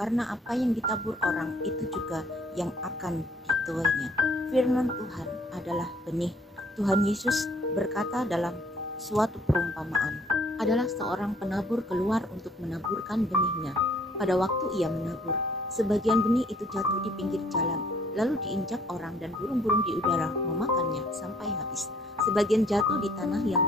karena apa yang ditabur orang itu juga yang akan dituainya. Firman Tuhan adalah benih. Tuhan Yesus berkata dalam suatu perumpamaan, adalah seorang penabur keluar untuk menaburkan benihnya. Pada waktu ia menabur, sebagian benih itu jatuh di pinggir jalan, lalu diinjak orang dan burung-burung di udara memakannya sampai habis. Sebagian jatuh di tanah yang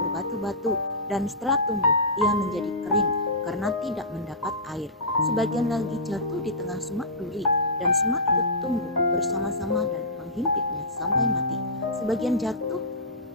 berbatu-batu, dan setelah tumbuh ia menjadi kering karena tidak mendapat air. Sebagian lagi jatuh di tengah semak duri, dan semak itu tumbuh bersama-sama dan menghimpitnya sampai mati. Sebagian jatuh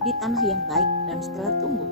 di tanah yang baik, dan setelah tumbuh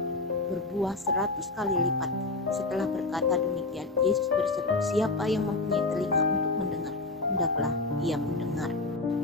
berbuah 100 kali lipat. Setelah berkata demikian, Yesus berseru, siapa yang mempunyai telinga untuk mendengar, hendaklah ia mendengar.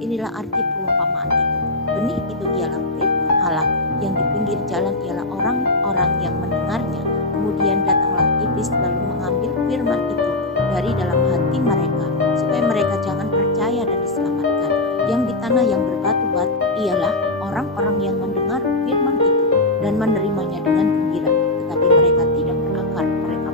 Inilah arti perumpamaan itu. Benih itu ialah firman Allah, yang di pinggir jalan ialah orang-orang yang mendengarnya. Kemudian datanglah iblis lalu mengambil firman itu dari dalam hati mereka, supaya mereka jangan percaya dan diselamatkan. Yang di tanah yang berbatu-batu ialah orang-orang yang mendengar firman itu dan menerimanya dengan gembira, tetapi mereka tidak berakar. Mereka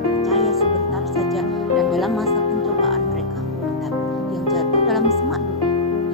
percaya sebentar saja, dan dalam masa pencobaan mereka murtad. Yang jatuh dalam semak duri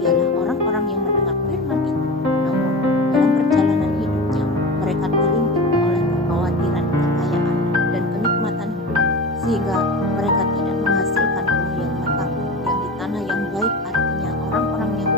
ialah orang-orang yang mendengar firman itu, namun dalam perjalanan hidupnya mereka terlimpit oleh kekhawatiran, kekayaan, dan kenikmatan hidup, sehingga mereka tidak menghasilkan buah yang matang. Yang di tanah yang baik artinya orang-orang yang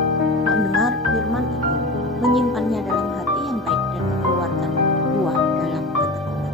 mendengar firman itu, menyimpannya dalam hati yang baik dan mengeluarkan buah dalam ketekunan.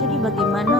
Jadi bagaimana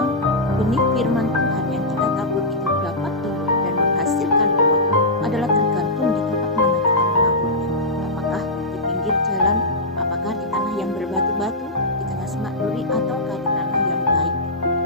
benih firman Tuhan yang kita tabur itu dapat tumbuh dan menghasilkan buah adalah tergantung di tempat mana kita menaburnya. Apakah di pinggir jalan, apakah di tanah yang berbatu-batu, di tengah semak duri, ataukah di tanah yang baik.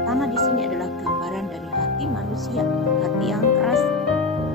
Tanah di sini adalah gambaran dari hati manusia, hati yang keras,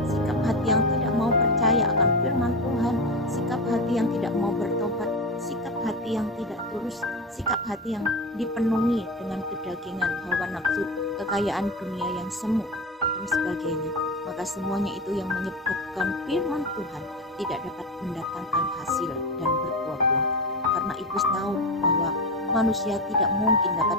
sikap hati yang tidak mau percaya akan firman Tuhan, sikap hati yang tidak mau bertobat, sikap hati yang tidak tulus, sikap hati yang dipenuhi dengan kedagingan, hawa nafsu, kekayaan dunia yang semu, dan sebagainya. Maka semuanya itu yang menyebabkan firman Tuhan tidak dapat mendatangkan hasil dan berbuah-buah. Karena iblis tahu bahwa manusia tidak mungkin dapat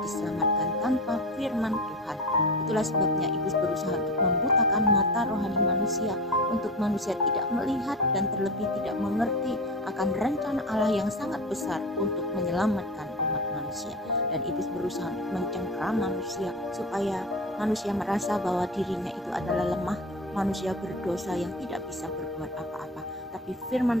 diselamatkan tanpa firman Tuhan. Itulah sebabnya iblis berusaha untuk membutakan mata rohani manusia, untuk manusia tidak melihat dan terlebih tidak mengerti akan rencana Allah yang sangat besar untuk menyelamatkan umat manusia. Dan iblis berusaha untuk mencengkeram manusia supaya manusia merasa bahwa dirinya itu adalah lemah, manusia berdosa yang tidak bisa berbuat apa-apa. Tapi firman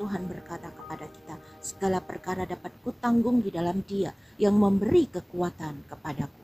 Tuhan berkata kepada kita, segala perkara dapat kutanggung di dalam Dia yang memberi kekuatan kepadaku.